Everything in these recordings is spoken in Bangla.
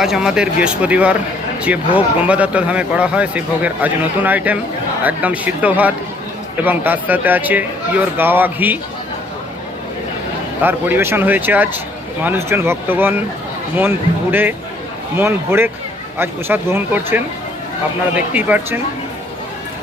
আজ আমাদের বৃহস্পতিবার যে ভোগ ব্রহ্মদত্ত ধামে করা হয় সেই ভোগের আজ নতুন আইটেম একদম সিদ্ধ ভাত এবং তার সাথে আছে পিওর গাওয়া ঘি। তার পরিবেশন হয়েছে আজ। মানুষজন ভক্তগণ মন ভরে আজ প্রসাদ গ্রহণ করছেন, আপনারা দেখতেই পাচ্ছেন।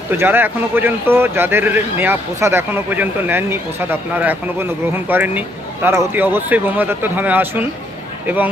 তো যারা এখনও পর্যন্ত যাদের নেওয়া প্রসাদ এখনও পর্যন্ত নেননি, প্রসাদ আপনারা এখনও পর্যন্ত গ্রহণ করেননি, তারা অতি অবশ্যই ব্রহ্মদত্ত ধামে আসুন এবং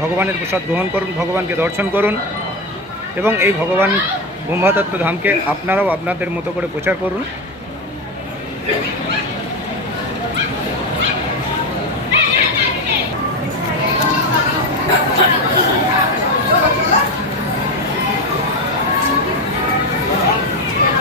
ভগবানের প্রসাদ গ্রহণ করুন, ভগবানকে দর্শন করুন এবং এই ভগবান ব্রহ্মদত্ত ধামকে আপনারাও আপনাদের মতো করে প্রচার করুন।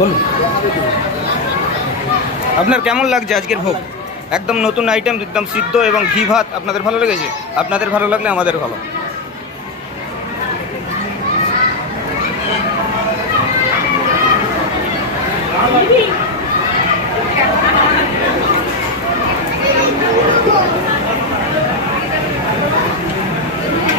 বলুন আপনার কেমন লাগছে আজকের ভোগ? একদম নতুন আইটেম, একদম সিদ্ধ এবং ঘি ভাত। আপনাদের ভালো লেগেছে? আপনাদের ভালো লাগলে আমাদের ভালো।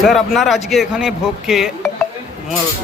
স্যার, আপনার আজকে এখানে ভোগ খেয়ে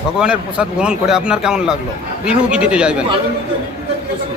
ভগবানের প্রসাদ গ্রহণ করে আপনার কেমন লাগলো? রিভিউ কি দিতে চাইবেন?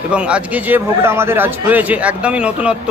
এবং আজকে যে ভোগটা আমাদের আজ হয়েছে একদমই নতুনত্ব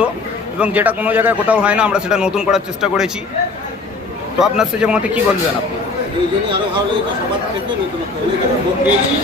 এবং যেটা কোনো জায়গায় কোথাও হয় না, আমরা সেটা নতুন করার চেষ্টা করেছি। তো আপনার সে মতে কী বলবেন আপনি? এই জন্যই আরও ভালো লেগেছে, সবার থেকে নতুনত্ব এখানে ভোগ পেয়েছি।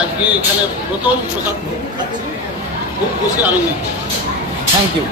আজকে এখানে প্রথম প্রসাদ ভোগ খাচ্ছি, খুব খুশি আনন্দিত। Thank you.